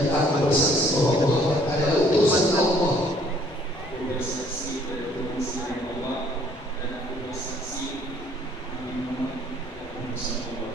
dan aku bersaksi bahwa Muhammad adalah utusan Allah. Aku bersaksi pada Tuhan selain Allah, dan aku bersaksi Nabi Muhammad adalah utusan Allah.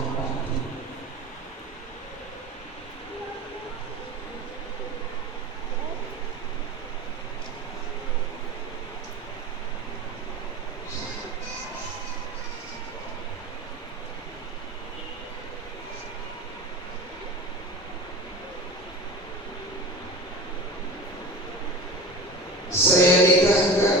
Saya nikahkan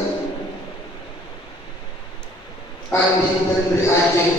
Andi Tendri Aceh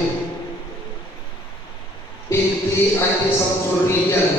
binti Andi Samsurian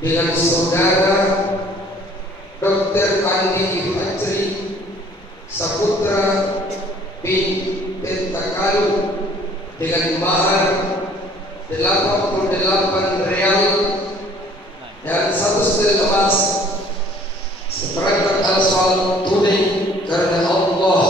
dengan saudara Dr. Andi Fajri Saputra bin Pentakalu dengan mahar 88 real dan 1 setel emas seperangkat al-salat tunai karena Allah.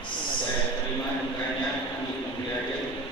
Saya terima nikahnya Andi Tendri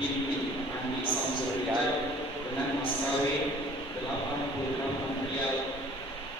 binti Andi Samsurian dengan mas kawin 88 rial,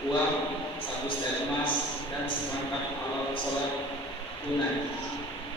uang 1 setel emas dan seperangkat alat sholat tunai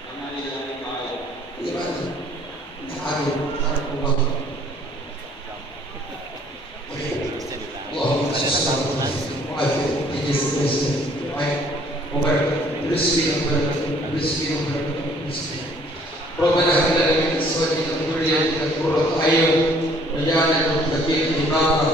karena lillahi ta'ala. Gimana? Amin. Allah. Allahumma salli ala Muhammad Rabbana hab lana min azwajina wa dhurriyyatina qurrata a'yun waj'alna lil muttaqina imama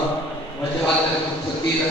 waj'alna lil muttaqina